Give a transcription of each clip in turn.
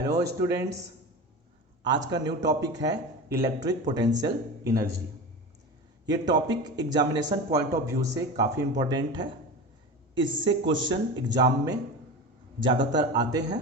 Hello students, आज का new topic है इलेक्ट्रिक पोटेंशियल एनर्जी। ये topic examination point of view से काफ़ी इंपॉर्टेंट है। इससे क्वेश्चन एग्जाम में ज़्यादातर आते हैं।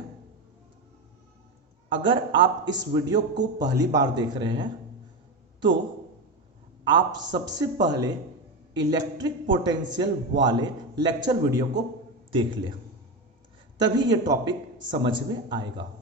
अगर आप इस वीडियो को पहली बार देख रहे हैं तो आप सबसे पहले इलेक्ट्रिक पोटेंशियल वाले लेक्चर वीडियो को देख लें, तभी ये टॉपिक समझ में आएगा।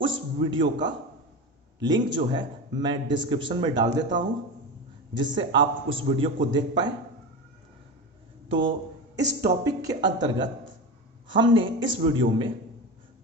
उस वीडियो का लिंक जो है मैं डिस्क्रिप्शन में डाल देता हूं, जिससे आप उस वीडियो को देख पाएं। तो इस टॉपिक के अंतर्गत हमने इस वीडियो में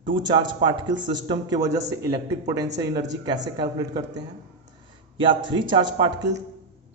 टू चार्ज पार्टिकल सिस्टम की वजह से इलेक्ट्रिक पोटेंशियल एनर्जी कैसे कैलकुलेट करते हैं, या थ्री चार्ज पार्टिकल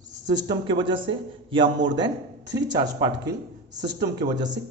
सिस्टम की वजह से, या more than three charge particle system की वजह से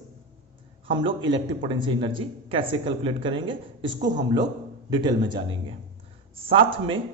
हम लोग इलेक्ट्रिक पोटेंशियल एनर्जी कैसे कैलकुलेट करेंगे, इसको हम लोग डिटेल में जानेंगे। साथ में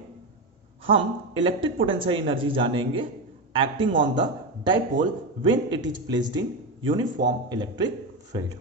हम इलेक्ट्रिक पोटेंशियल एनर्जी जानेंगे acting on the dipole when it is placed in uniform electric field.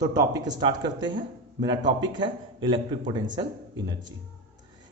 तो टॉपिक स्टार्ट करते हैं। मेरा टॉपिक है electric potential energy.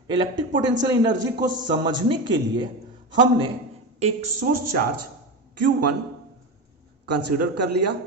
Electric potential energy को समझने के लिए हमने एक सोर्स चार्ज Q1 कंसीडर कर लिया,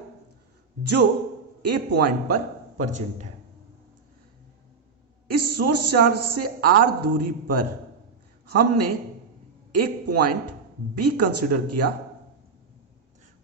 जो ए पॉइंट पर प्रेजेंट है। इस सोर्स चार्ज से r दूरी पर हमने एक पॉइंट B कंसीडर किया,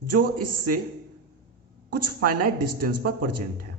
जो इससे कुछ फाइनाइट डिस्टेंस पर प्रेजेंट है।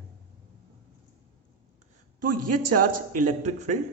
तो ये चार्ज इलेक्ट्रिक फील्ड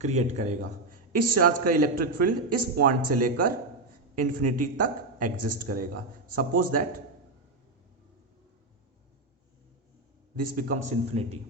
क्रिएट करेगा। इस चार्ज का इलेक्ट्रिक फील्ड इस पॉइंट से लेकर इंफिनिटी तक एग्जिस्ट करेगा। Suppose that this becomes infinity.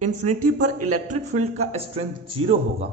Infinity पर इलेक्ट्रिक फील्ड का स्ट्रेंथ 0 होगा।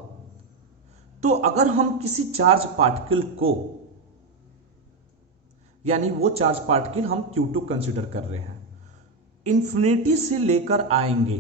तो अगर हम किसी चार्ज पार्टिकल को, यानी वो चार्ज पार्टिकल हम Q2 कंसीडर कर रहे हैं, इंफिनिटी से लेकर आएंगे।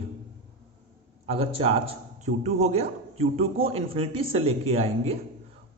अगर चार्ज Q2 हो गया, Q2 को इंफिनिटी से लेके आएंगे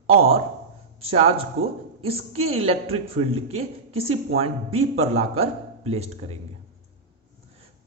और चार्ज को इसके इलेक्ट्रिक फील्ड के किसी पॉइंट B पर लाकर प्लेस्ड करेंगे।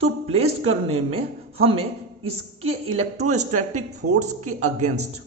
तो प्लेस करने में हमें इसके इलेक्ट्रोस्टैटिक फोर्स के अगेंस्ट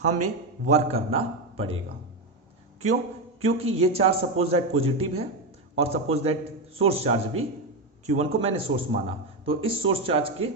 हमें वर्क करना पड़ेगा। क्यों? क्योंकि ये चार्ज सपोज दैट पॉजिटिव है और सपोज दैट सोर्स चार्ज भी, Q1 को मैंने सोर्स माना, तो इस सोर्स चार्ज के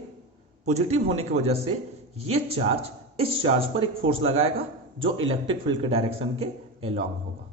पॉजिटिव होने की वजह से ये चार्ज इस चार्ज पर एक फोर्स लगाएगा, जो इलेक्ट्रिक फील्ड के डायरेक्शन के अलोंग होगा।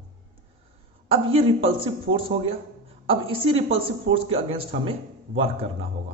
अब ये रिपल्सिव फोर्स हो गया। अब इसी रिपल्सिव फोर्स के अगेंस्ट हमें वर्क करना होगा।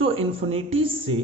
तो इंफिनिटी से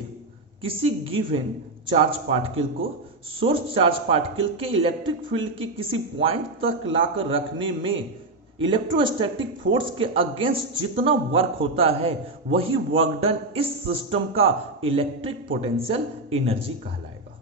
किसी गिवन चार्ज पार्टिकल को सोर्स चार्ज पार्टिकल के इलेक्ट्रिक फील्ड के किसी पॉइंट तक लाकर रखने में इलेक्ट्रोस्टैटिक फोर्स के अगेंस्ट जितना वर्क होता है, वही वर्क डन इस सिस्टम का इलेक्ट्रिक पोटेंशियल एनर्जी कहलाएगा।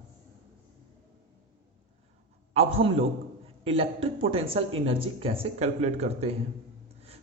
अब हम लोग इलेक्ट्रिक पोटेंशियल एनर्जी कैसे कैलकुलेट करते हैं?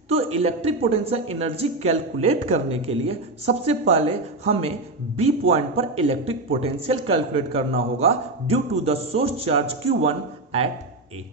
तो इलेक्ट्रिक पोटेंशियल एनर्जी कैलकुलेट करने के लिए सबसे पहले हमें B पॉइंट पर इलेक्ट्रिक पोटेंशियल कैलकुलेट करना होगा due to the source charge Q1 at A।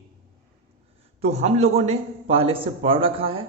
तो हम लोगों ने पहले से पढ़ रखा है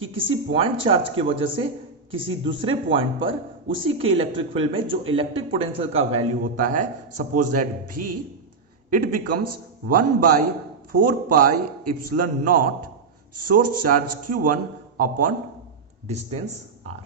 कि किसी पॉइंट चार्ज की वजह से किसी दूसरे पॉइंट पर उसी के इलेक्ट्रिक फील्ड में जो इलेक्ट्रिक पोटेंशियल का वैल्यू होता है, suppose that V, it becomes 1/4 pi epsilon not source charge Q1 upon distance R।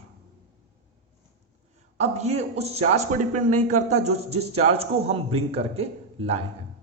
अब ये उस चार्ज पर डिपेंड नहीं करता जो जिस चार्ज को हम ब्रिंग करके लाए हैं।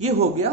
ये हो गया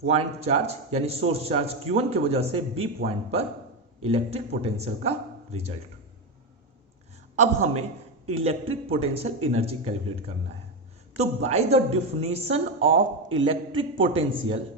पॉइंट चार्ज यानी सोर्स चार्ज Q1 की वजह से B पॉइंट पर इलेक्ट्रिक पोटेंशियल का रिजल्ट। अब हमें इलेक्ट्रिक पोटेंशियल एनर्जी कैलकुलेट करना है। तो by the definition of electric potential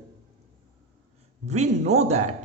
we know that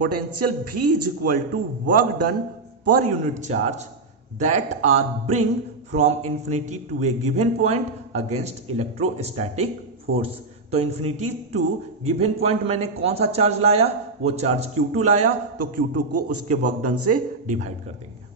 potential V is equal to work done per unit charge that are bring from infinity to a given point against electrostatic force। तो infinity to given point मैंने कौन सा charge लाया? वो charge Q2 लाया, तो Q2 को उसके वर्क डन से डिवाइड कर देंगे।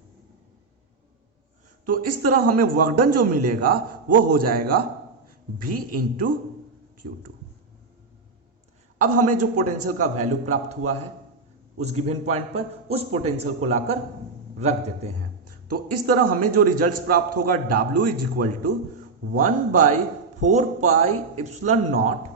तो इस तरह हमें वर्क डन जो मिलेगा वो हो जाएगा V इंटू Q2। अब हमें जो पोटेंशियल का वैल्यू प्राप्त हुआ है उस गिवन पॉइंट पर, उस पोटेंशियल को लाकर रख देते हैं। तो इस तरह हमें जो रिजल्ट्स प्राप्त होगा W is equal to 1/4πε0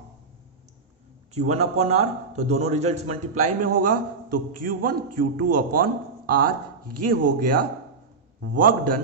Q1 upon R, तो दोनों रिजल्ट्स मल्टीप्लाई में होगा, तो Q1 Q2 अपॉन R, ये हो गया work done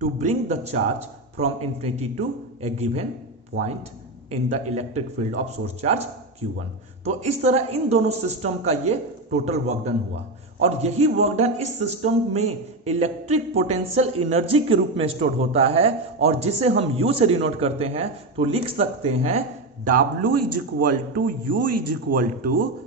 to bring the charge from infinity to a given point in the electric field of source charge Q1। तो इस तरह इन दोनों सिस्टम का ये टोटल वर्क डन हुआ, और यही वर्क डन इस सिस्टम में इलेक्ट्रिक पोटेंशियल एनर्जी के रूप में स्टोर होता है, और जिसे हम U से डिनोट करते हैं, तो लिख सकते हैं W is equal to U is equal to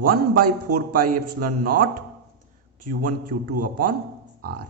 1/4πε0 Q1 Q2 upon R।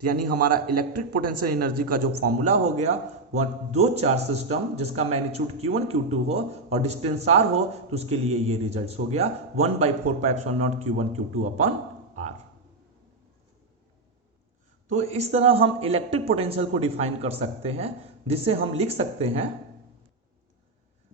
यानी हमारा इलेक्ट्रिक पोटेंशियल एनर्जी का जो फॉर्मूला हो गया, वह दो चार्ज सिस्टम जिसका मैग्नीट्यूड Q1 Q2 हो और डिस्टेंस R हो, तो उसके लिए ये रिजल्ट्स हो गया 1/4πε0 Q1 Q2 अपॉन R। तो इस तरह हम इलेक्ट्रिक पोटेंशियल को डिफाइन कर सकते हैं, जिसे हम लिख सकते हैं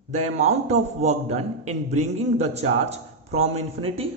the amount of work done in bringing the charge from infinity,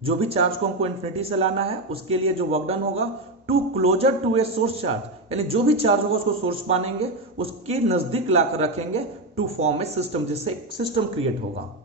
जो भी चार्ज को हमको इंफिनिटी से लाना है उसके लिए जो वर्क डन होगा, to closer to a source charge, यानी जो भी चार्ज होगा उसको सोर्स मानेंगे, उसके नजदीक लाकर रखेंगे टू फॉर्म ए सिस्टम, जिससे एक सिस्टम क्रिएट होगा।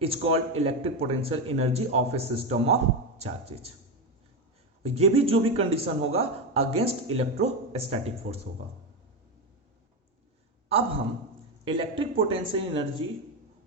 It's called electric potential energy of A system of charges. ये भी जो भी कंडीशन होगा अगेंस्ट इलेक्ट्रोस्टैटिक फोर्स होगा। अब हम electric potential energy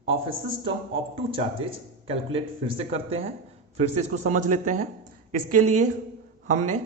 of A system of two charges calculate फिर से करते हैं, फिर से इसको समझ लेते हैं। इसके लिए हमने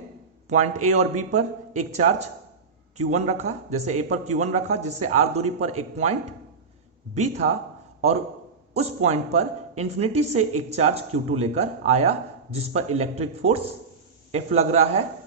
पॉइंट A और B पर एक चार्ज Q1 रखा, जैसे A पर Q1 रखा, जिससे R दूरी पर एक पॉइंट B था, और उस पॉइंट पर इंफिनिटी से एक चार्ज Q2 लेकर आया, जिस पर इलेक्ट्रिक फोर्स F लग रहा है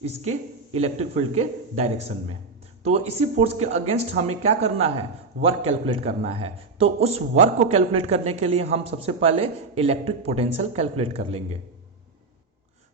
इसके इलेक्ट्रिक फील्ड के डायरेक्शन में। तो इसी फोर्स के अगेंस्ट हमें क्या करना है, वर्क कैलकुलेट करना है। तो उस वर्क को कैलकुलेट करने के लिए हम सबसे पहले इलेक्ट्रिक पोटेंशियल कैलकुलेट कर लेंगे।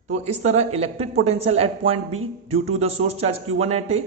तो इस तरह electric potential at point B due to the source charge Q1 at A,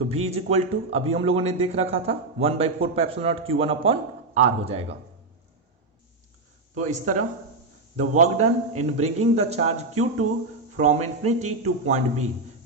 तो V इज इक्वल टू, अभी हम लोगों ने देख रखा था, 1/4πε0 Q1 अपॉन R हो जाएगा। तो इस तरह the work done in bringing the charge Q2 from infinity two point B,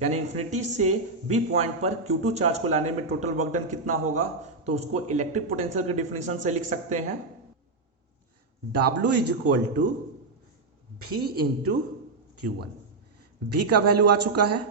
यानी इंफिनिटी से B पॉइंट पर Q2 चार्ज को लाने में टोटल वर्क डन कितना होगा, तो उसको इलेक्ट्रिक पोटेंशियल के डिफिनेशन से लिख सकते हैं W is equal to V into Q1। V का वैल्यू आ चुका है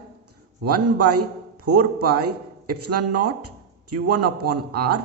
1/4πε0 Q1 upon R,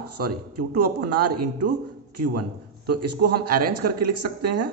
Q2 upon R into Q1। तो इसको हम अरेंज करके लिख सकते हैं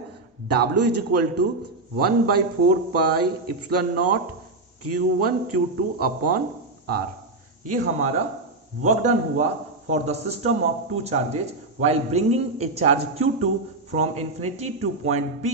W is equal to 1/4πε0 Q1 Q2 upon R। ये हमारा वर्क डन हुआ for the system of two charges while bringing a charge Q2 from infinity to point B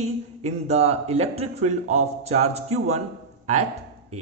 in the electric field of charge Q1 at A।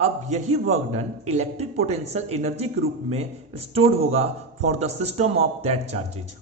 अब यही work done electric potential energy के रूप में stored होगा for the system of that charges.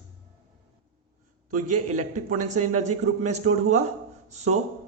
तो ये electric potential energy के रूप में स्टोर्ड हुआ। सो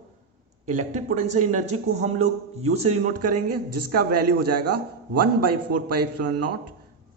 इलेक्ट्रिक पोटेंशियल एनर्जी को हम लोग U से डिनोट करेंगे, जिसका वैल्यू हो जाएगा 1/4πε0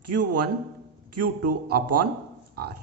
Q1 Q2 अपॉन R।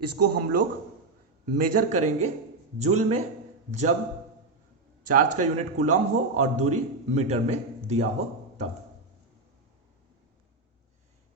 इसको हम लोग मेजर करेंगे जूल में, जब चार्ज का यूनिट कूलम हो और दूरी मीटर में दिया हो तब।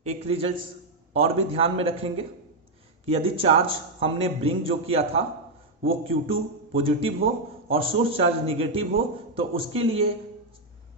एक रिजल्ट और भी ध्यान में रखेंगे कि यदि चार्ज हमने ब्रिंग जो किया था वो Q2 पॉजिटिव हो और सोर्स चार्ज निगेटिव हो, तो उसके लिए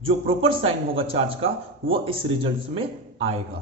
जो प्रॉपर साइन होगा चार्ज का वो इस रिजल्ट में आएगा।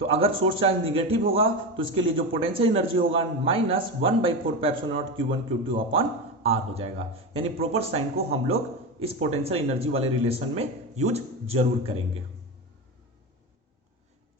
तो अगर सोर्स चार्ज निगेटिव होगा तो इसके लिए जो पोटेंशियल एनर्जी होगा -1/4πε0 Q1 Q2 अपॉन R हो जाएगा। यानी प्रॉपर साइन को हम लोग इस पोटेंशियल एनर्जी वाले रिलेशन में यूज जरूर करेंगे।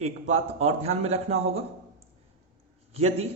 एक बात और ध्यान में रखना होगा, यदि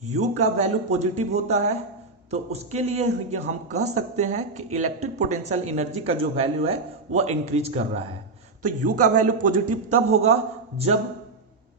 U का वैल्यू पॉजिटिव होता है तो उसके लिए हम कह सकते हैं कि इलेक्ट्रिक पोटेंशियल एनर्जी का जो वैल्यू है वो इंक्रीज कर रहा है। तो U का वैल्यू पॉजिटिव तब होगा जब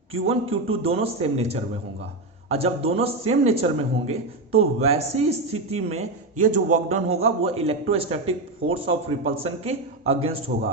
Q1 Q2 दोनों सेम नेचर में होगा, और जब दोनों सेम नेचर में होंगे तो वैसी स्थिति में ये जो वर्क डन होगा वो इलेक्ट्रोस्टैटिक फोर्स ऑफ रिपल्सन के अगेंस्ट होगा।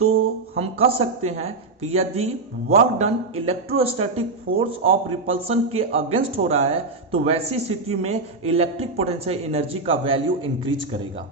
तो हम कह सकते हैं कि यदि work done electrostatic force of repulsion के अगेंस्ट हो रहा है तो वैसी स्थिति में इलेक्ट्रिक पोटेंशियल एनर्जी का वैल्यू इंक्रीज करेगा।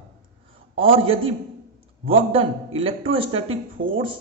और यदि work done electrostatic force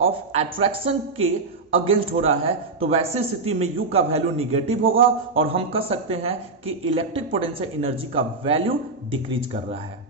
of attraction के अगेंस्ट हो रहा है तो वैसे स्थिति में U का वैल्यू निगेटिव होगा और हम कह सकते हैं कि इलेक्ट्रिक पोटेंशियल एनर्जी का वैल्यू डिक्रीज कर रहा है।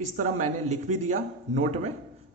इस तरह मैंने लिख भी दिया नोट में।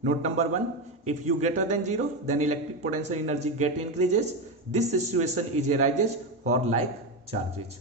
Note number 1, if U greater than 0 then electric potential energy get increases. This situation is arises for like charges.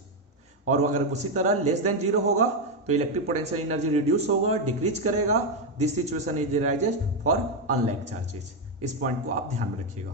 और अगर उसी तरह लेस देन 0 होगा तो इलेक्ट्रिक पोटेंशियल एनर्जी रिड्यूस होगा, डिक्रीज करेगा। This situation is arises for unlike charges. इस point को आप ध्यान में रखिएगा।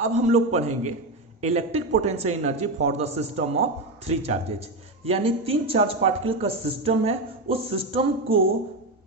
अब हम लोग पढ़ेंगे electric potential energy for the system of 3 charges, यानी 3 चार्ज पार्टिकल का सिस्टम है। उस सिस्टम को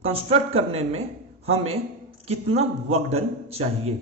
कंस्ट्रक्ट करने में हमें कितना वर्क डन चाहिए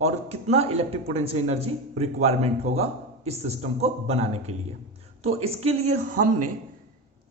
और कितना इलेक्ट्रिक पोटेंशियल एनर्जी रिक्वायरमेंट होगा इस सिस्टम को बनाने के लिए। तो इसके लिए हमने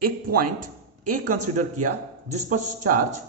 एक पॉइंट ए कंसीडर किया जिस पर चार्ज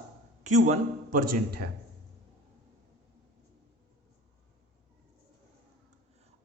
Q1 प्रेजेंट है।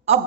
अब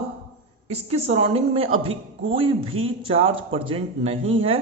इसके सराउंडिंग में अभी कोई भी चार्ज प्रेजेंट नहीं है,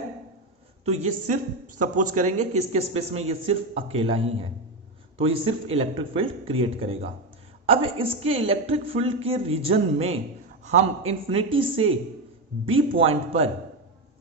तो ये सिर्फ सपोज करेंगे कि इसके स्पेस में ये सिर्फ अकेला ही है, तो ये सिर्फ इलेक्ट्रिक फील्ड क्रिएट करेगा। अब इसके इलेक्ट्रिक फील्ड के रीजन में हम इंफिनिटी से बी पॉइंट पर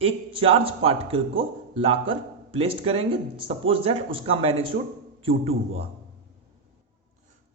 एक चार्ज पार्टिकल को लाकर प्लेस करेंगे। सपोज दैट उसका मैग्नीट्यूड Q2 हुआ।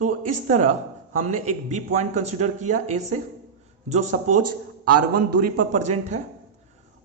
तो इस तरह हमने एक बी पॉइंट कंसीडर किया ए से, जो सपोज R1 दूरी पर प्रेजेंट है,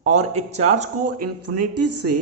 और एक चार्ज को इंफिनिटी से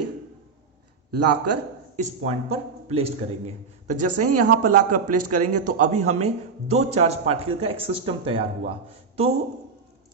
लाकर इस पॉइंट पर प्लेस करेंगे। तो जैसे ही यहां पर लाकर प्लेस करेंगे तो अभी हमें 2 चार्ज पार्टिकल का एक सिस्टम तैयार हुआ। तो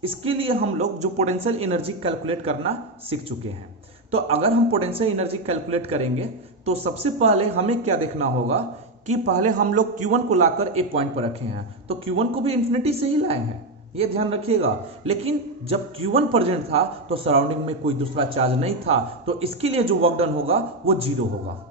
इसके लिए हम लोग जो पोटेंशियल एनर्जी कैलकुलेट करना सीख चुके हैं। तो अगर हम पोटेंशियल एनर्जी कैलकुलेट करेंगे तो सबसे पहले हमें क्या देखना होगा कि पहले हम लोग Q1 को लाकर एक पॉइंट पर रखे हैं, तो Q1 को भी इंफिनिटी से ही लाए हैं, ये ध्यान रखिएगा। लेकिन जब Q1 प्रेजेंट था तो सराउंडिंग में कोई दूसरा चार्ज नहीं था, तो इसके लिए जो वर्क डन होगा वो 0 होगा।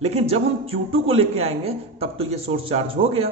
लेकिन जब हम Q2 को लेके आएंगे तब तो ये सोर्स चार्ज हो गया,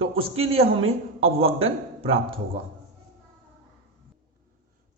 तो उसके लिए हमें अब वर्क डन प्राप्त होगा।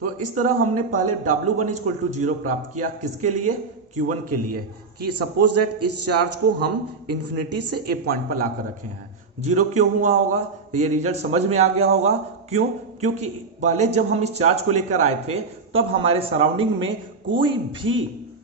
तो इस तरह हमने पहले W1 = 0 प्राप्त किया। किसके लिए? Q1 के लिए, कि सपोज दैट इस चार्ज को हम इंफिनिटी से ए पॉइंट पर लाकर रखे हैं। 0 क्यों हुआ होगा? ये रिजल्ट समझ में आ गया होगा। क्यों? क्योंकि पहले जब हम इस चार्ज को लेकर आए थे तब हमारे सराउंडिंग में कोई भी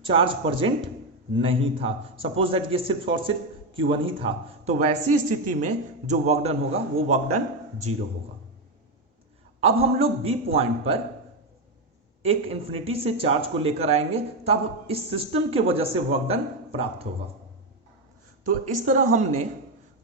चार्ज प्रेजेंट नहीं था। सपोज दैट ये सिर्फ और सिर्फ Q1 ही था, तो वैसी स्थिति में जो वर्क डन होगा वो वर्क डन 0 होगा। अब हम लोग बी पॉइंट पर एक इंफिनिटी से चार्ज को लेकर आएंगे, तब इस सिस्टम के वजह से वर्क डन प्राप्त होगा। तो इस तरह हमने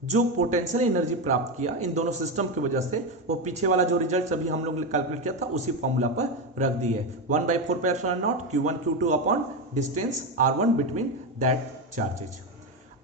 जो पोटेंशियल एनर्जी प्राप्त किया इन दोनों सिस्टम की वजह से, वो पीछे वाला जो रिजल्ट अभी हम लोग ने कैलकुलेट किया था उसी फॉर्मूला पर रख दिए। 1/4πε0 Q1 Q2 upon distance R1 between that charges.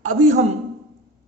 अभी हम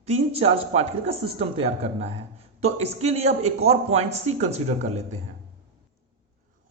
3 चार्ज पार्टिकल का सिस्टम तैयार करना है, तो इसके लिए अब एक और पॉइंट सी कंसीडर कर लेते हैं।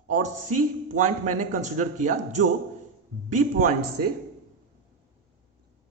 और सी पॉइंट मैंने कंसीडर किया जो बी पॉइंट से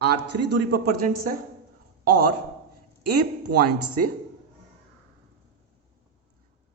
R3 दूरी पर प्रेजेंट है और ए पॉइंट से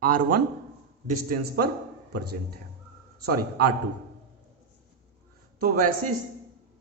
R1 डिस्टेंस पर प्रेजेंट है, सॉरी R2। तो वैसी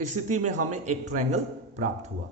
स्थिति में हमें एक ट्रायंगल प्राप्त हुआ।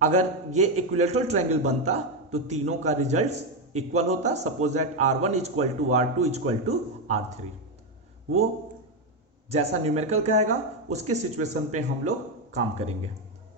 अगर ये इक्विलैटरल ट्रायंगल बनता तो तीनों का रिजल्ट इक्वल होता। Suppose that R1 = R2 = R3। वो जैसा न्यूमेरिकल कहेगा उसके सिचुएशन पे हम लोग काम करेंगे,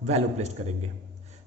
वैल्यू प्लेस करेंगे।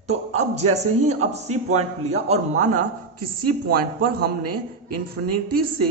तो अब जैसे ही अब सी पॉइंट लिया और माना कि सी पॉइंट पर हमने इंफिनिटी से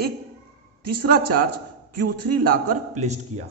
एक तीसरा चार्ज Q3 लाकर प्लेस किया,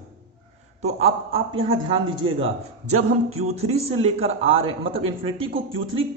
तो अब आप यहां ध्यान दीजिएगा, जब हम Q3 से लेकर आ रहे हैं, मतलब इंफिनिटी को Q3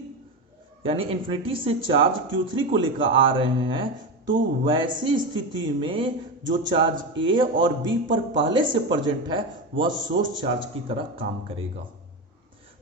यानी इंफिनिटी से चार्ज Q3 को लेकर आ रहे हैं, तो वैसी स्थिति में जो चार्ज A और B पर पहले से प्रेजेंट है वह सोर्स चार्ज की तरह काम करेगा।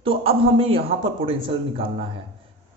तो अब हमें यहां पर पोटेंशियल निकालना है।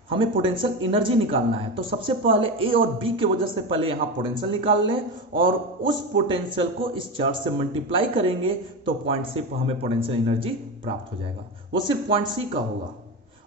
हमें पोटेंशियल एनर्जी निकालना है। तो सबसे पहले ए और बी के वजह से पहले यहां पोटेंशियल निकाल लें और उस पोटेंशियल को इस चार्ज से मल्टीप्लाई करेंगे तो पॉइंट सी पर हमें पोटेंशियल एनर्जी प्राप्त हो जाएगा। वो सिर्फ पॉइंट सी का होगा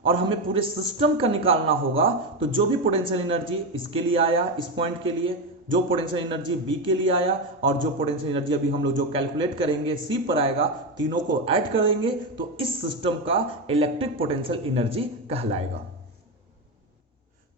और हमें पूरे सिस्टम का निकालना होगा। तो जो भी पोटेंशियल एनर्जी इसके लिए आया, इस पॉइंट के लिए, जो पोटेंशियल एनर्जी बी के लिए आया और जो पोटेंशियल एनर्जी अभी हम लोग जो कैलकुलेट करेंगे सी पर आएगा, तीनों को ऐड कर देंगे तो इस सिस्टम का इलेक्ट्रिक पोटेंशियल एनर्जी कहलाएगा।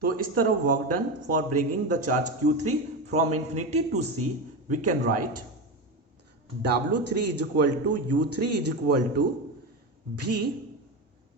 तो इस तरह work done for bringing the charge Q3 from infinity to C, we can write W3 is equal to U3 is equal to V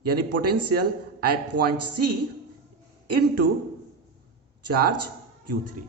यानी potential at point C into charge Q3।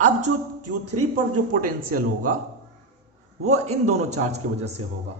अब जो Q3 पर जो potential होगा वो इन दोनों charge की वजह से होगा।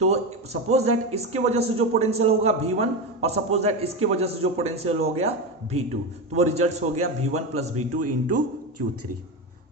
तो सपोज दैट इसके वजह से जो पोटेंशियल होगा V1 और सपोज दैट इसके वजह से जो पोटेंशियल हो गया V2, तो वो रिजल्ट हो गया V1 plus V2 into Q3।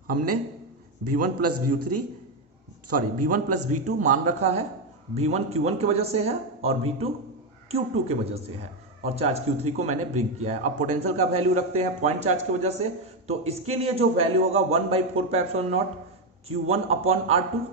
हमने V1 प्लस V2 मान रखा है, V1 Q1 की वजह से है और V2 Q2 की वजह से है और चार्ज Q3 को मैंने ब्रिंग किया है। अब पोटेंशियल का वैल्यू रखते हैं पॉइंट चार्ज की वजह से, तो इसके लिए जो वैल्यू होगा 1/4πε0 Q1 अपॉन R2,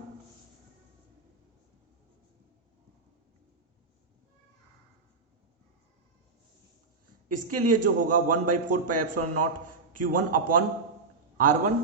इसके लिए जो होगा 1/4πε0 Q1 अपॉन R1,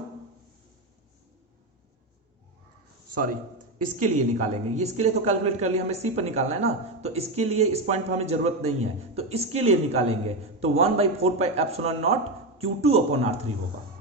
सॉरी इसके लिए निकालेंगे, ये इसके लिए तो कैलकुलेट कर लिया, हमें सी पर निकालना है ना, तो इसके लिए इस पॉइंट पर हमें जरूरत नहीं है, तो इसके लिए निकालेंगे तो 1/4πε0 Q2 अपॉन R3 होगा।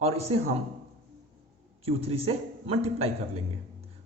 और इसे हम Q3 से मल्टीप्लाई कर लेंगे।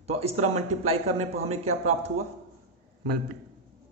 तो इस तरह मल्टीप्लाई करने पर हमें क्या प्राप्त हुआ,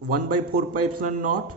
1/4πε0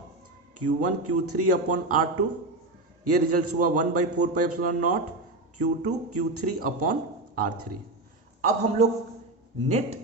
Q1 Q3 अपॉन R2, ये रिजल्ट हुआ 1/4πε0 Q2 Q3 अपॉन R3। अब हम लोग net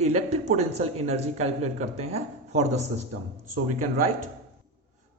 electric potential energy calculate करते हैं for the system, so we can write.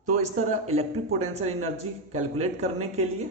तो इस तरह इलेक्ट्रिक पोटेंशियल एनर्जी कैलकुलेट करने के लिए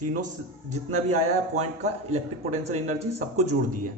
तीनों जितना भी आया है पॉइंट का इलेक्ट्रिक पोटेंशियल एनर्जी सबको जोड़ दिए,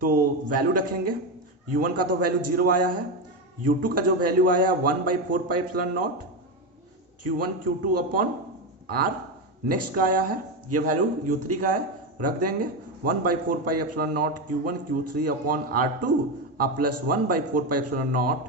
तो वैल्यू रखेंगे। U1 का तो वैल्यू 0 आया है, U2 का जो वैल्यू आया 1/4πε0 Q1 Q2 upon R, next का आया है ये वैल्यू U3 का है, रख देंगे 1/4πε0 Q1 Q3 upon R2 plus 1/4πε0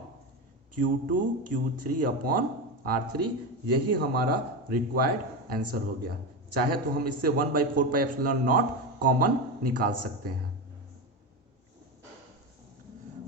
Q2 Q3 upon R3। यही हमारा रिक्वायर्ड आंसर हो गया। चाहे तो हम इससे 1/4πε0 कॉमन निकाल सकते हैं,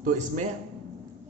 तो इसमें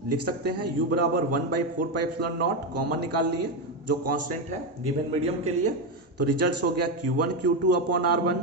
लिख सकते हैं U बराबर 1/4πε0 कॉमन निकाल लिए जो कांस्टेंट है गिवन मीडियम के लिए, तो रिजल्ट हो गया Q1 Q2 upon R1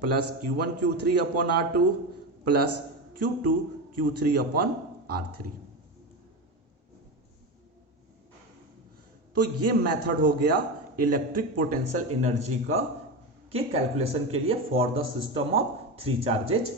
plus Q1 Q3 upon R2 plus Q2 Q3 upon R3। तो ये मेथड हो गया इलेक्ट्रिक पोटेंशियल एनर्जी का के कैलकुलेशन के लिए for the system of 3 charges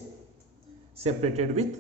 separated with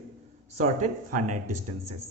certain finite distances.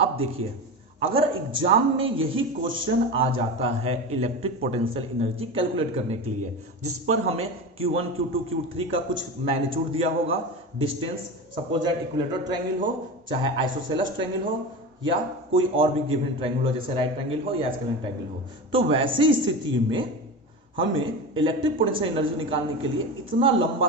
अब देखिए, अगर एग्जाम में यही क्वेश्चन आ जाता है इलेक्ट्रिक पोटेंशियल एनर्जी कैलकुलेट करने के लिए, जिस पर हमें Q1 Q2 Q3 का कुछ मैग्नीट्यूड दिया होगा, distance suppose that equilateral triangle हो, चाहे आइसोसेलेस ट्रायंगल हो या कोई और भी गिवन ट्रायंगल हो, जैसे राइट ट्रायंगल हो या स्केलिन ट्रायंगल हो, तो वैसी स्थिति में हमें इलेक्ट्रिक पोटेंशियल एनर्जी निकालने के लिए इतना लंबा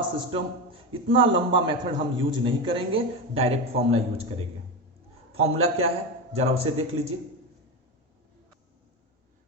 सिस्टम, इतना लंबा मेथड हम यूज नहीं करेंगे, डायरेक्ट फॉर्मूला यूज करेंगे। फॉर्मूला क्या है जरा उसे देख लीजिए।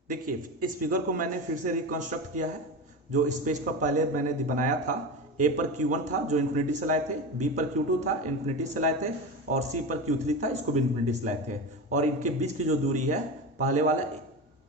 देखिए, इस फिगर को मैंने फिर से रिकंस्ट्रक्ट किया है। जो इस पेज पर पहले मैंने बनाया था, ए पर Q1 था जो इन्फिनिटी से लाए थे, बी पर Q2 था इन्फिनिटी से लाए थे और सी पर Q3 था, इसको भी इन्फिनिटी से लाए थे। और इनके बीच की जो दूरी है, पहले वाला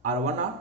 R1R,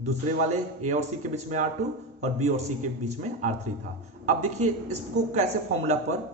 दूसरे वाले ए और सी के बीच में R2 और बी और सी के बीच में R3 था। अब देखिए इसको कैसे फॉर्मूला पर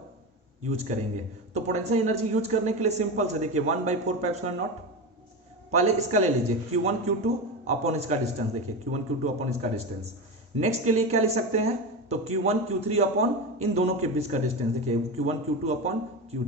यूज करेंगे। तो पोटेंशियल एनर्जी यूज करने के लिए सिंपल से देखिए 1/4πε0, पहले इसका ले लीजिए Q1 Q2 अपॉन इसका डिस्टेंस, देखिए Q1 Q2 अपॉन इसका डिस्टेंस। नेक्स्ट के लिए क्या लिख सकते हैं, तो Q1 Q3 अपॉन इन दोनों के बीच का डिस्टेंस, देखिए Q1 Q2 अपॉन Q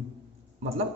मतलब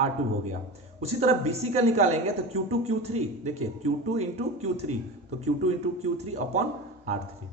R2 हो गया। उसी तरह BC का निकालेंगे तो Q2 Q3, देखिए Q2 इंटू Q3, तो Q2 into Q3 upon R3।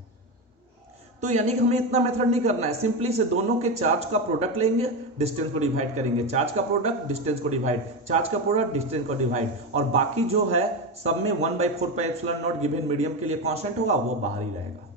तो यानी कि हमें इतना मेथड नहीं करना है, सिंपली से दोनों के चार्ज का प्रोडक्ट लेंगे, डिस्टेंस को डिवाइड करेंगे, चार्ज का प्रोडक्ट डिस्टेंस को डिवाइड, चार्ज का प्रोडक्ट डिस्टेंस को डिवाइड, और बाकी जो है सब में 1/4πε0 गिवन मीडियम के लिए कांस्टेंट होगा, वो बाहर ही रहेगा।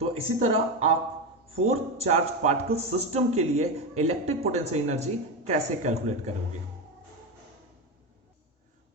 तो इसी तरह आप 4 चार्ज पार्टिकल सिस्टम के लिए इलेक्ट्रिक पोटेंशियल एनर्जी कैसे कैलकुलेट करोगे।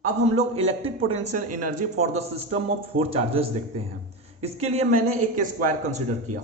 अब हम लोग electric potential energy for the system of 4 charges देखते हैं। इसके लिए मैंने एक स्क्वायर कंसीडर किया,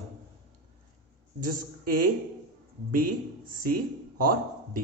जिस A, B, C और D।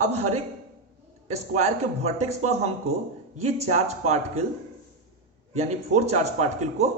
अब हर एक स्क्वायर के वर्टेक्स पर हमको ये चार्ज पार्टिकल यानी 4 चार्ज पार्टिकल को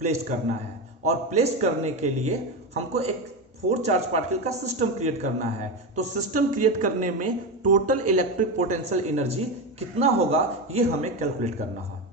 प्लेस करना है, और प्लेस करने के लिए हमको एक 4 चार्ज पार्टिकल का सिस्टम क्रिएट करना है। तो सिस्टम क्रिएट करने में टोटल इलेक्ट्रिक पोटेंशियल एनर्जी कितना होगा ये हमें कैलकुलेट करना है।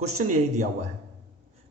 क्वेश्चन यही दिया हुआ है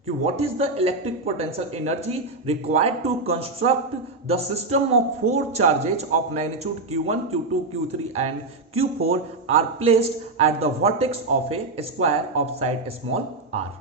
कि what is the electric potential energy required to construct the system of 4 charges of magnitude Q1, Q2, Q3 and Q4 are placed at the vertex of a square of side small r।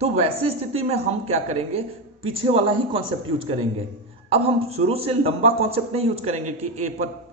तो वैसी स्थिति में हम क्या करेंगे, पीछे वाला ही concept use करेंगे। अब हम शुरू से लंबा कॉन्सेप्ट नहीं यूज करेंगे कि A पर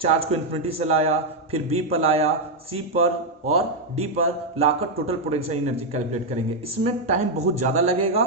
चार्ज को इन्फिनिटी से लाया, फिर B पर लाया, C पर और D पर लाकर टोटल पोटेंशियल एनर्जी कैलकुलेट करेंगे। इसमें टाइम बहुत ज्यादा लगेगा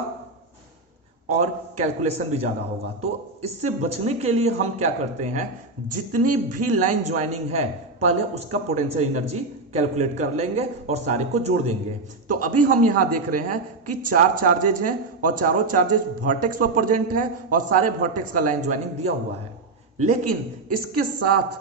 और कैलकुलेशन भी ज्यादा होगा। तो इससे बचने के लिए हम क्या करते हैं, जितनी भी लाइन ज्वाइनिंग है पहले उसका पोटेंशियल एनर्जी कैलकुलेट कर लेंगे और सारे को जोड़ देंगे। तो अभी हम यहां देख रहे हैं कि 4 चार्जेज हैं और चारों चार्जेज वर्टेक्स पर प्रेजेंट है और सारे वर्टेक्स का लाइन ज्वाइनिंग दिया हुआ है, लेकिन इसके साथ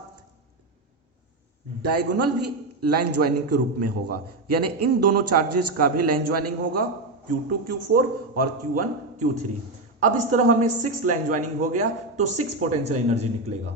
डायगोनल भी लाइन ज्वाइनिंग के रूप में होगा, यानी इन दोनों चार्जेस का भी लाइन ज्वाइनिंग होगा, Q2, Q4 और Q1, Q3। अब इस तरह हमें 6 लाइन ज्वाइनिंग हो गया, तो 6 पोटेंशियल एनर्जी निकलेगा।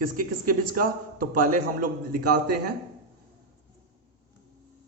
किसके किसके बीच का, तो पहले हम लोग निकालते हैं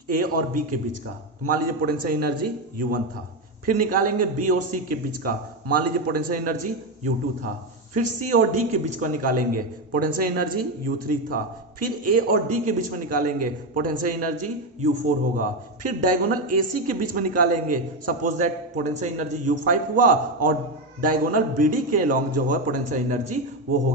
A और B के बीच का। तो मान लीजिए पोटेंशियल एनर्जी U1 था। फिर निकालेंगे B और C के बीच का, मान लीजिए पोटेंशियल एनर्जी U2 था। फिर C और D के बीच का निकालेंगे, पोटेंशियल एनर्जी U3 था। फिर A और D के बीच में निकालेंगे, पोटेंशियल एनर्जी U4 होगा। फिर डायगोनल AC के बीच में निकालेंगे, suppose that potential energy U5 हुआ, और डायगोनल BD के अलॉन्ग जो है पोटेंशियल एनर्जी वो हो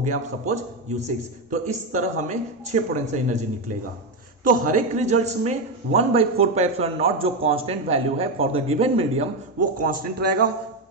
गया सपोज U6। तो इस तरह हमें 6 पोटेंशियल एनर्जी निकलेगा। तो हर एक रिजल्ट्स में 1/4πε0 जो कांस्टेंट वैल्यू है फॉर द गिवन मीडियम वो कांस्टेंट रहेगा,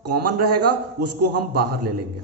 कॉमन रहेगा, उसको हम बाहर ले लेंगे।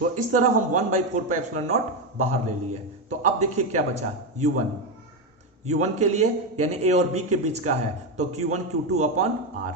तो इस तरह हम 1/4πε0 बाहर ले लिए। तो अब देखिए क्या बचा, U1 के लिए यानी A और B के बीच का है, तो Q1 Q2 upon R।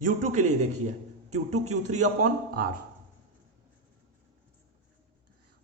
U2 के लिए देखिए Q2 Q3 upon R।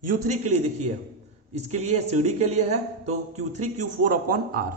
U3 के लिए देखिए, इसके लिए CD के लिए है तो Q3 Q4 upon R।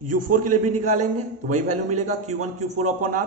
U4 के लिए भी निकालेंगे तो वही वैल्यू मिलेगा Q1 Q4 अपॉन R।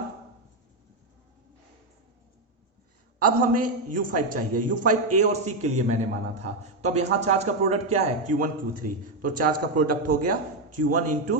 अब हमें U5 चाहिए, U5 A और C के लिए मैंने माना था। तो अब यहां चार्ज का प्रोडक्ट क्या है, Q1 Q3, तो चार्ज का प्रोडक्ट हो गया Q1 इंटू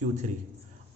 Q3।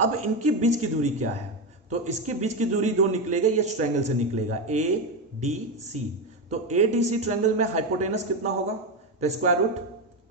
अब इनके बीच की दूरी क्या है, तो इसके बीच की दूरी दो निकलेगा, ये ट्रायंगल से निकलेगा ADC। तो ADC ट्रायंगल में हाइपोटेनस कितना होगा, तो square root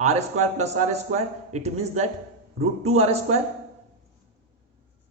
R² plus R², it means that √2R²,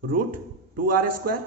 √2R²।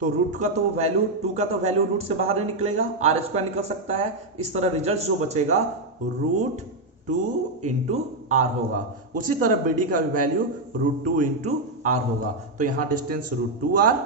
तो रूट का तो वैल्यू 2 का तो वैल्यू रूट से बाहर नहीं निकलेगा, R² निकल सकता है। इस तरह रिजल्ट जो बचेगा √2 इंटू R होगा। उसी तरह BD का भी वैल्यू √2 इंटू R होगा। तो यहां डिस्टेंस √2R,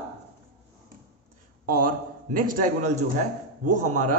और नेक्स्ट डायगोनल जो है वो हमारा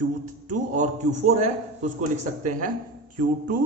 Q2 और Q4 है, तो उसको लिख सकते हैं Q2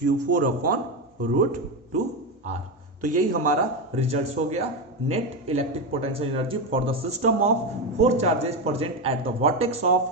Q4 अपॉन √2R। तो यही हमारा रिजल्ट हो गया, net electric potential energy for the system of 4 charges present at the vertex of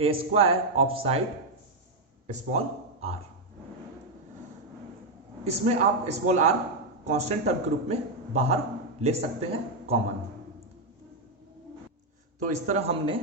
a square of side small r। इसमें आप स्मॉल r कांस्टेंट टर्म के रूप में बाहर ले सकते हैं कॉमन। तो इस तरह हमने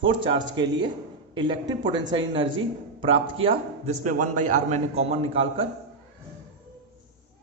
4 चार्ज के लिए इलेक्ट्रिक पोटेंशियल एनर्जी प्राप्त किया, जिसमें 1/r मैंने कॉमन निकालकर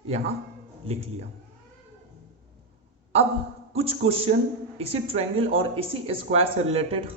यहां लिख लिया। अब कुछ क्वेश्चन इसी ट्रायंगल और इसी स्क्वायर से रिलेटेड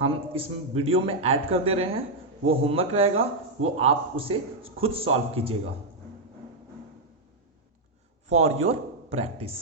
हम इस वीडियो में ऐड कर दे रहे हैं, वो होमवर्क रहेगा, वो आप उसे खुद सॉल्व कीजिएगा। For your practice.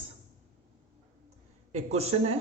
एक क्वेश्चन है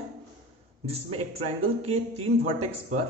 जिसमें एक ट्रायंगल के 3 वर्टेक्स पर,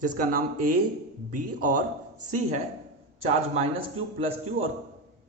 जिसका नाम ए, बी और सी है, चार्ज -q, +q और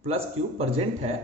+q प्रेजेंट है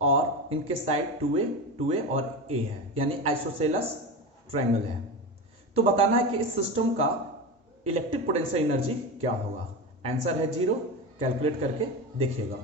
और इनके साइड 2a, 2a और a है, यानी आइसोसेलेस ट्रायंगल है। तो बताना है कि इस सिस्टम का इलेक्ट्रिक पोटेंशियल एनर्जी क्या होगा। आंसर है 0, कैलकुलेट करके देखिएगा।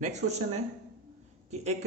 नेक्स्ट क्वेश्चन है कि एक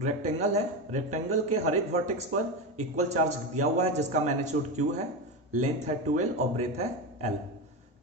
रेक्टेंगल है, रेक्टेंगल के हर एक वर्टेक्स पर इक्वल चार्ज दिया हुआ है, जिसका मैग्नीट्यूड q है, लेंथ है 2l और ब्रेथ है l।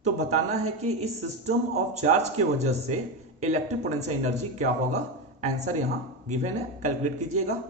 तो बताना है कि इस सिस्टम ऑफ चार्ज की वजह से इलेक्ट्रिक पोटेंशियल एनर्जी क्या होगा। आंसर यहां गिवन है, कैलकुलेट कीजिएगा,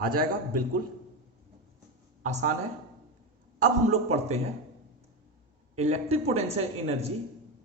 आ जाएगा, बिल्कुल आसान है। अब हम लोग पढ़ते हैं electric potential energy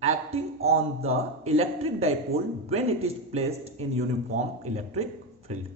acting on the electric dipole when it is placed in uniform electric field.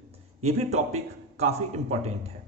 ये भी टॉपिक काफी इंपॉर्टेंट है।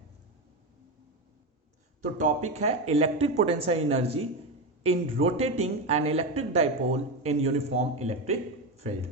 तो टॉपिक है electric potential energy in rotating an electric dipole in uniform electric field.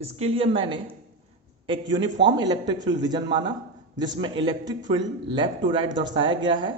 इसके लिए मैंने एक यूनिफॉर्म इलेक्ट्रिक फील्ड रीजन माना, जिसमें electric field left to right दर्शाया गया है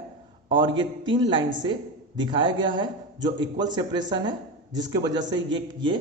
और ये 3 लाइन से दिखाया गया है जो इक्वल सेपरेशन है, जिसके वजह से ये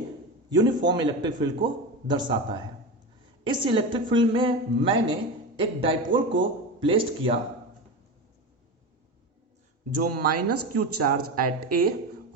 यूनिफॉर्म इलेक्ट्रिक फील्ड को दर्शाता है। इस इलेक्ट्रिक फील्ड में मैंने एक डाइपोल को प्लेस्ड किया जो -q चार्ज एट A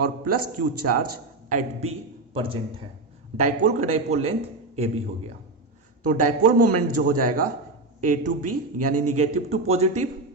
और +q charge at B present है। डाइपोल का डाइपोल लेंथ AB हो गया। तो डाइपोल मोमेंट जो हो जाएगा A to B, यानी negative to positive,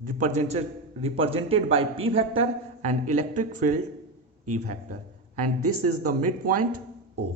represented by P vector and electric field E vector, and this is the midpoint O.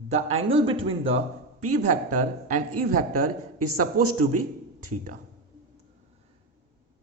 The angle between the P vector and E vector is supposed to be theta.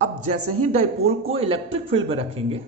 अब जैसे ही dipole को electric field में रखेंगे,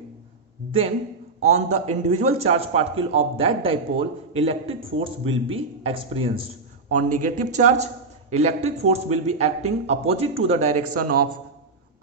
then on the individual charge particle of that dipole electric force will be experienced. On negative charge, electric force will be acting opposite to the direction of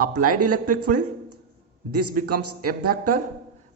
applied electric field. This becomes F vector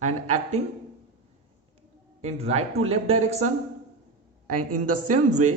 and acting in right to left direction. And in the same way,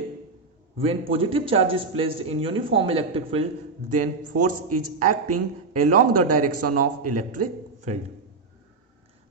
when positive charge is placed in uniform electric field, then force is acting along the direction of electric field.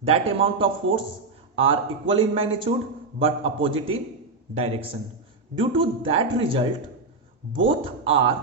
That amount of force are equal in magnitude but opposite in direction. Due to that result, both are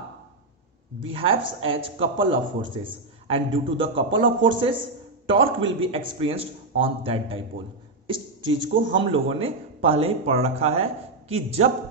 behaves as couple of forces, and due to the couple of forces, torque will be experienced on that dipole. इस चीज को हम लोगों ने पहले ही पढ़ रखा है कि जब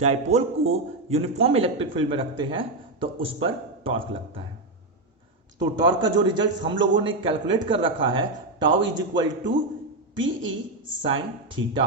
डाइपोल को यूनिफॉर्म इलेक्ट्रिक फील्ड में रखते हैं तो उस पर टॉर्क लगता है। तो टॉर्क का जो रिजल्ट हम लोगों ने कैलकुलेट कर रखा है, tau is equal to PE sine theta.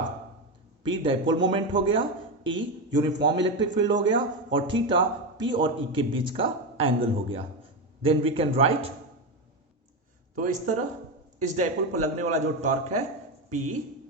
P dipole moment हो गया, ई यूनिफॉर्म इलेक्ट्रिक फील्ड हो गया और थीटा पी और ई के बीच का एंगल हो गया। देन वी कैन राइट, तो इस तरह इस डाइपोल पर लगने वाला जो टॉर्क है पी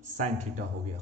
साइन थीटा हो गया।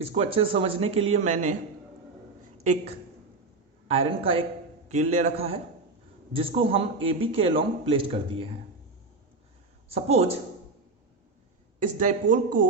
इसको अच्छे से समझने के लिए मैंने एक आयरन का एक कील ले रखा है, जिसको हम ए बी के अलोंग प्लेस कर दिए हैं। सपोज इस डाइपोल को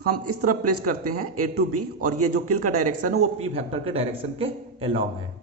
हम इस तरह प्लेस करते हैं ए टू बी, और ये जो किल का डायरेक्शन है वो पी वेक्टर के डायरेक्शन के अलोंग है।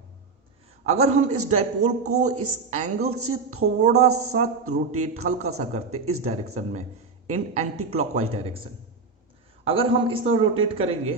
अगर हम इस डाइपोल को इस एंगल से थोड़ा सा रोटेट हल्का सा करते इस डायरेक्शन में, इन एंटी क्लॉकवाइज डायरेक्शन, अगर हम इस तरह रोटेट करेंगे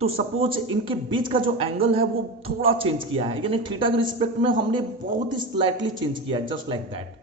तो सपोज इनके बीच का जो एंगल है वो थोड़ा चेंज किया है, यानी थीटा के रिस्पेक्ट में हमने बहुत ही स्लाइटली चेंज किया है, जस्ट लाइक दैट,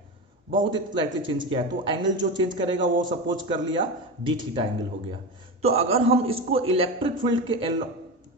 बहुत ही स्लाइटली चेंज किया है। तो एंगल जो चेंज करेगा वो सपोज कर लिया डी थीटा एंगल हो गया। तो अगर हम इसको इलेक्ट्रिक फील्ड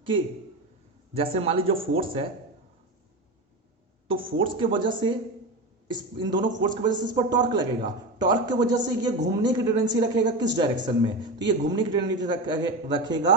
के जैसे मान लीजिए फोर्स है, तो फोर्स के वजह से इन दोनों फोर्स की वजह से इस पर टॉर्क लगेगा। टॉर्क की वजह से ये घूमने की टेंडेंसी रखेगा किस डायरेक्शन में, तो ये घूमने की टेंडेंसी रखेगा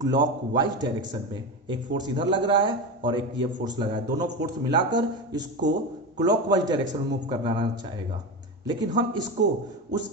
क्लॉकवाइज डायरेक्शन में। एक फोर्स इधर लग रहा है और एक ये फोर्स लगा है, दोनों फोर्स मिलाकर इसको क्लॉकवाइज डायरेक्शन में मूव करना चाहेगा। लेकिन हम इसको उस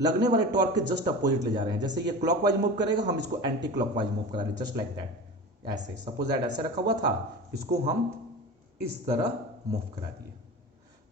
लगने वाले टॉर्क के जस्ट अपोजिट ले जा रहे हैं। जैसे ये क्लॉकवाइज मूव करेगा, हम इसको एंटी क्लॉकवाइज मूव करा रहे हैं, जस्ट लाइक दैट। ऐसे सपोज दैट ऐसे रखा हुआ था, इसको हम इस तरह मूव करा दिए।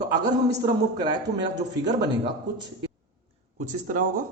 तो अगर हम इस तरह मूव कराए तो मेरा जो फिगर बनेगा कुछ इस तरह होगा।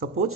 सपोज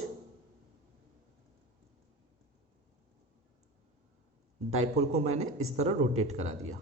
डाइपोल को मैंने इस तरह रोटेट करा दिया।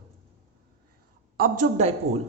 अब जब डाइपोल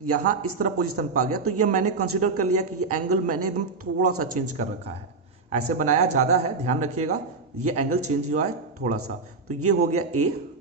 यहां इस तरह पोजीशन पा गया तो ये मैंने कंसीडर कर लिया कि ये एंगल मैंने एकदम थोड़ा सा चेंज कर रखा है, ऐसे बनाया ज़्यादा है, ध्यान रखिएगा ये एंगल चेंज हुआ है थोड़ा सा। तो ये हो गया ए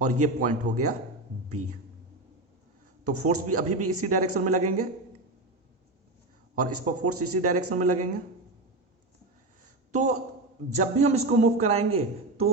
और ये पॉइंट हो गया बी। तो फोर्स भी अभी भी इसी डायरेक्शन में लगेंगे और इस पर फोर्स इसी डायरेक्शन में लगेंगे। तो जब भी हम इसको मूव कराएंगे तो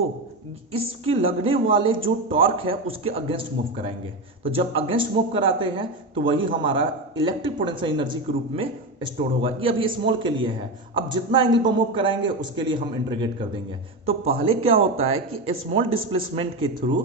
इसके लगने वाले जो टॉर्क है उसके अगेंस्ट मूव कराएंगे। तो जब अगेंस्ट मूव कराते हैं तो वही हमारा इलेक्ट्रिक पोटेंशियल एनर्जी के रूप में स्टोर होगा। ये अभी स्मॉल के लिए है, अब जितना एंगल पर मूव कराएंगे उसके लिए हम इंटीग्रेट कर देंगे। तो पहले क्या होता है कि स्मॉल डिस्प्लेसमेंट के through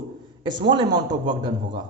small amount of work done होगा,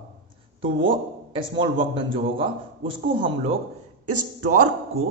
तो वो स्मॉल वर्क डन जो होगा उसको हम लोग इस टॉर्क को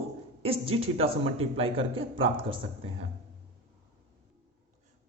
इस जी थीटा से मल्टीप्लाई करके प्राप्त कर सकते हैं।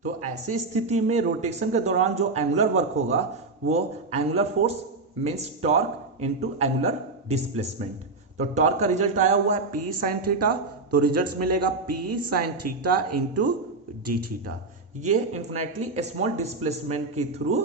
तो ऐसी स्थिति में रोटेशन के दौरान जो एंगुलर वर्क होगा वो angular force means torque into angular displacement. तो टॉर्क का रिजल्ट आया हुआ है पी साइन थीटा, तो रिजल्ट मिलेगा P sine theta into D theta. ये इंफिनिटली स्मॉल डिस्प्लेसमेंट के थ्रू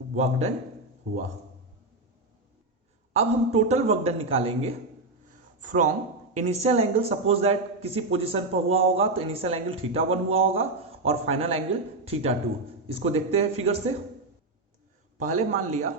वर्क डन हुआ। अब हम टोटल वर्क डन निकालेंगे from initial angle. Suppose that किसी पोजीशन पर हुआ होगा तो इनिशियल एंगल थीटा 1 हुआ होगा और फाइनल एंगल थीटा 2। इसको देखते हैं फिगर से। पहले मान लिया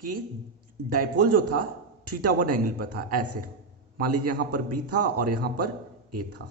कि डाइपोल जो था थीटा 1 एंगल पर था, ऐसे मान लीजिए यहां पर बी था और यहां पर ए था।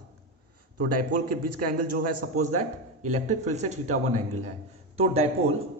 तो डाइपोल के बीच का एंगल जो है सपोज दैट इलेक्ट्रिक फील्ड से थीटा 1 एंगल है। तो डाइपोल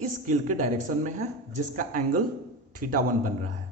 इस स्केल के डायरेक्शन में है जिसका एंगल थीटा 1 बन रहा है।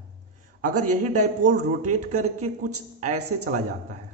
अगर यही डाइपोल रोटेट करके कुछ ऐसे चला जाता है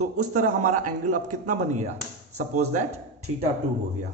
तो उस तरह हमारा एंगल अब कितना बन गया, सपोज दैट थीटा 2 हो गया।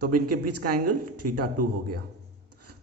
तो इनके बीच का एंगल थीटा 2 हो गया।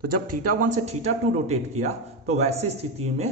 तो जब थीटा 1 से थीटा 2 रोटेट किया तो वैसी स्थिति में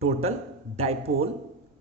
टोटल डाइपोल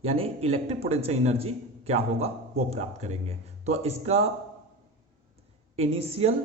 यानी इलेक्ट्रिक पोटेंशियल एनर्जी क्या होगा वो प्राप्त करेंगे। तो इसका इनिशियल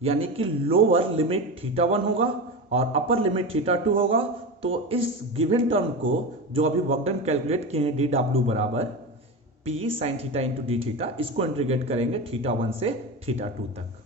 यानी कि लोअर लिमिट थीटा 1 होगा और अपर लिमिट थीटा 2 होगा। तो इस गिवन टर्म को जो अभी वर्क डन कैलकुलेट किए हैं डी डब्ल्यू बराबर P sine theta into D theta, इसको इंटीग्रेट करेंगे थीटा 1 से थीटा 2 तक।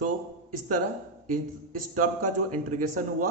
तो इस तरह इस टर्म का जो इंटीग्रेशन हुआ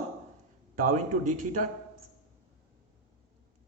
tau into D theta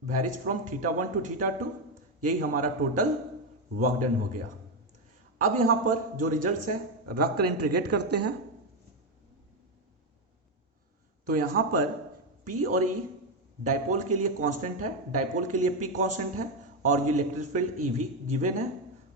varies from theta 1 to theta 2, यही हमारा टोटल वर्क डन हो गया। अब यहां पर जो रिजल्ट्स है रख कर इंटीग्रेट करते हैं। तो यहां पर P और E डाइपोल के लिए कांस्टेंट है, डाइपोल के लिए P कांस्टेंट है और ये इलेक्ट्रिक फील्ड E भी गिवन है,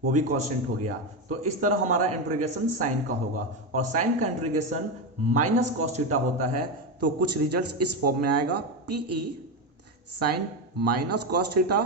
वो भी कांस्टेंट हो गया। तो इस तरह हमारा इंटीग्रेशन साइन का होगा और साइन का इंटीग्रेशन माइनस कॉस थीटा होता है। तो कुछ रिजल्ट्स इस फॉर्म में आएगा PE sine minus cos theta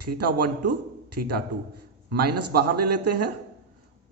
theta 1 to theta 2, minus बाहर ले लेते हैं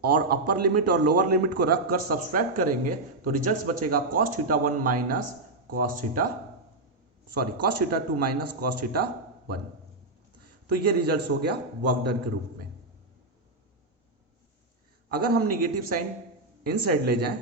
और अपर लिमिट और लोअर लिमिट को रख कर सब्सट्रैक्ट करेंगे तो रिजल्ट्स बचेगा cos theta 1 minus cos theta 2 minus cos theta 1। तो ये रिजल्ट्स हो गया वर्क डन के रूप में। अगर हम नेगेटिव साइन इन साइड ले जाएं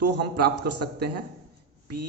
तो हम प्राप्त कर सकते हैं P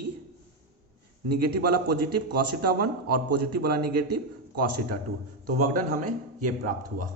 निगेटिव वाला पॉजिटिव कॉस थीटा 1 और पॉजिटिव वाला नेगेटिव कॉस थीटा 2। तो वर्क डन हमें ये प्राप्त हुआ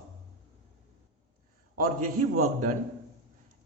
और यही work done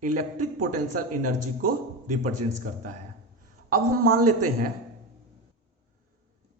electric potential energy को रिप्रेजेंट्स करता है। अब हम मान लेते हैं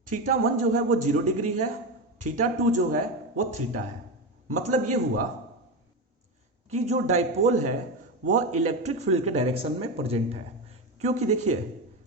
थीटा 1 जो है वो 0 डिग्री है, थीटा 2 जो है वो थीटा है। मतलब ये हुआ कि जो डाइपोल है वह इलेक्ट्रिक फील्ड के डायरेक्शन में प्रेजेंट है। क्योंकि देखिए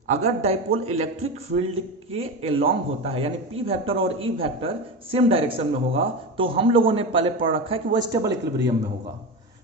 अगर डाइपोल इलेक्ट्रिक फील्ड के एलोंग होता है यानी P वेक्टर और E वेक्टर सेम डायरेक्शन में होगा तो हम लोगों ने पहले पढ़ रखा है कि वह स्टेबल इक्विलिब्रियम में होगा।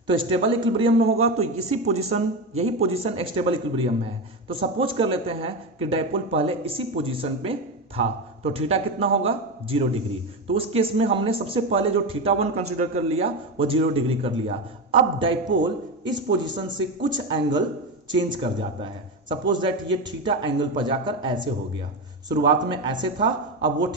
तो स्टेबल इक्विलिब्रियम में होगा तो यही पोजीशन स्टेबल इक्विलिब्रियम में है। तो सपोज कर लेते हैं कि डाइपोल पहले इसी पोजीशन पे था तो थीटा कितना होगा 0 डिग्री। तो उस केस में हमने सबसे पहले जो थीटा 1 कंसीडर कर लिया वो 0 डिग्री कर लिया। अब डाइपोल इस पोजीशन से कुछ एंगल चेंज कर जाता है। सपोज दैट ये थीटा एंगल पर जाकर ऐसे हो गया, शुरुआत में ऐसे था अब वो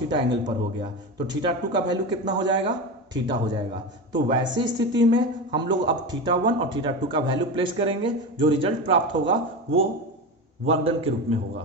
थीटा एंगल पर हो गया। तो थीटा 2 का वैल्यू कितना हो जाएगा थीटा हो जाएगा। तो वैसी स्थिति में हम लोग अब थीटा 1 और थीटा 2 का वैल्यू प्लेस करेंगे, जो रिजल्ट प्राप्त होगा वो वर्क डन के रूप में होगा।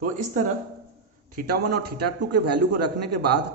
तो इस तरह थीटा 1 और थीटा 2 के वैल्यू को रखने के बाद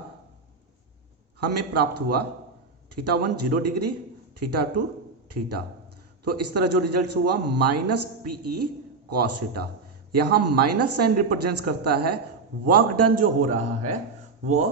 हमें प्राप्त हुआ θ1 0 डिग्री, θ2 थीटा। तो इस तरह जो रिजल्ट हुआ माइनस पीई कॉस थीटा। यहां माइनस साइन रिप्रेजेंट करता है वर्क डन जो हो रहा है वो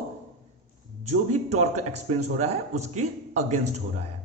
जो भी टॉर्क एक्सपीरियंस हो रहा है उसके अगेंस्ट हो रहा है।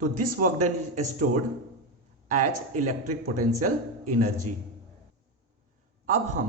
तो this work done is stored as electric potential energy. अब हम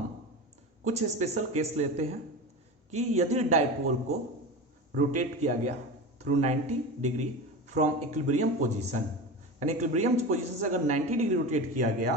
कुछ स्पेशल केस लेते हैं कि यदि डाइपोल को रोटेट किया गया through 90 degree from equilibrium position, यानी इक्विलिब्रियम पोजीशन से अगर 90 डिग्री रोटेट किया गया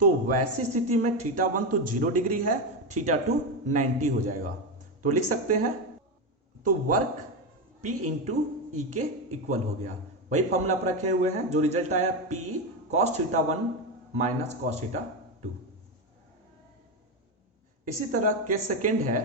तो वैसी स्थिति में θ1 तो 0 डिग्री है, θ2 90 हो जाएगा। तो लिख सकते हैं, तो वर्क P इंटू ई के इक्वल हो गया। वही फॉर्मूला पर रखे हुए हैं, जो रिजल्ट आया P cos θ1 माइनस cos θ2। इसी तरह केस सेकेंड है,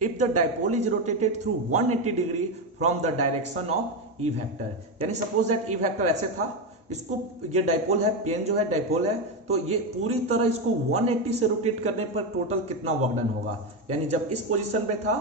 if the dipole is rotated through 180 degree from the direction of E vector, यानी सपोज दैट ई वेक्टर ऐसे था, इसको ये डाइपोल है, पेन जो है डाइपोल है, तो ये पूरी तरह इसको 180 से रोटेट करने पर टोटल कितना वर्क डन होगा। यानी जब इस पोजीशन पे था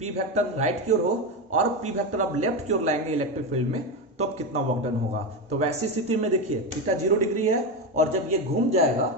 पी वेक्टर राइट की ओर हो और पी वेक्टर अब लेफ्ट की ओर लाएंगे इलेक्ट्रिक फील्ड में, तो अब कितना वर्क डन होगा। तो वैसी स्थिति में देखिए थीटा 0 डिग्री है और जब ये घूम जाएगा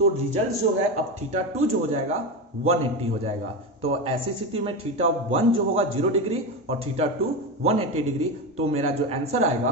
तो रिजल्ट जो है अब θ2 जो हो जाएगा 180 हो जाएगा। तो ऐसी स्थिति में θ1 जो होगा 0 डिग्री और θ2 180 डिग्री, तो मेरा जो आंसर आएगा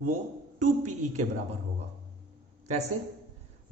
वो 2pe के बराबर होगा। कैसे?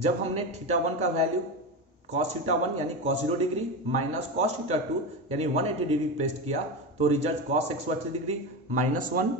जब हमने θ1 का वैल्यू cos θ1 यानी cos 0 डिग्री माइनस cos θ2 यानी 180 डिग्री प्लेस किया, तो result cos x 180 degree -1,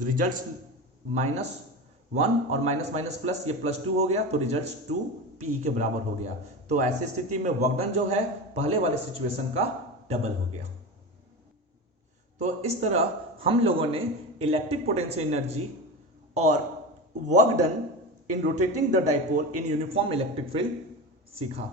result -1 और माइनस माइनस प्लस, ये +2 हो गया, तो रिजल्ट 2pe के बराबर हो गया। तो ऐसी स्थिति में वर्क डन जो है पहले वाले सिचुएशन का डबल हो गया। तो इस तरह हम लोगों ने इलेक्ट्रिक पोटेंशियल एनर्जी और work done in rotating the dipole in uniform electric field सीखा।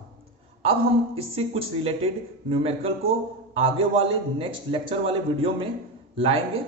अब हम इससे कुछ रिलेटेड न्यूमेरिकल को आगे वाले नेक्स्ट लेक्चर वाले वीडियो में लाएंगे।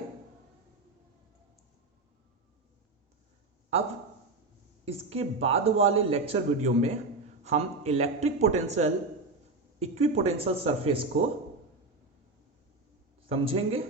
अब इसके बाद वाले लेक्चर वीडियो में हम इलेक्ट्रिक पोटेंशियल इक्विपोटेंशियल सरफेस को समझेंगे।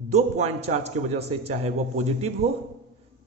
2 पॉइंट चार्ज की वजह से, चाहे वो पॉजिटिव हो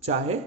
चाहे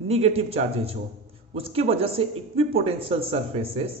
निगेटिव चार्जेज हो, उसकी वजह से इक्विपोटेंशियल सरफेसेस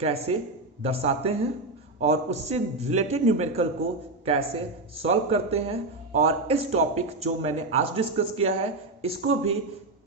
कैसे दर्शाते हैं और उससे रिलेटेड न्यूमेरिकल को कैसे सॉल्व करते हैं। और इस टॉपिक जो मैंने आज डिस्कस किया है इसको भी,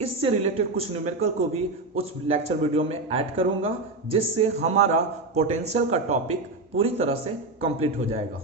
इससे रिलेटेड कुछ न्यूमेरिकल को भी उस लेक्चर वीडियो में ऐड करूंगा, जिससे हमारा पोटेंशियल का टॉपिक पूरी तरह से कंप्लीट हो जाएगा।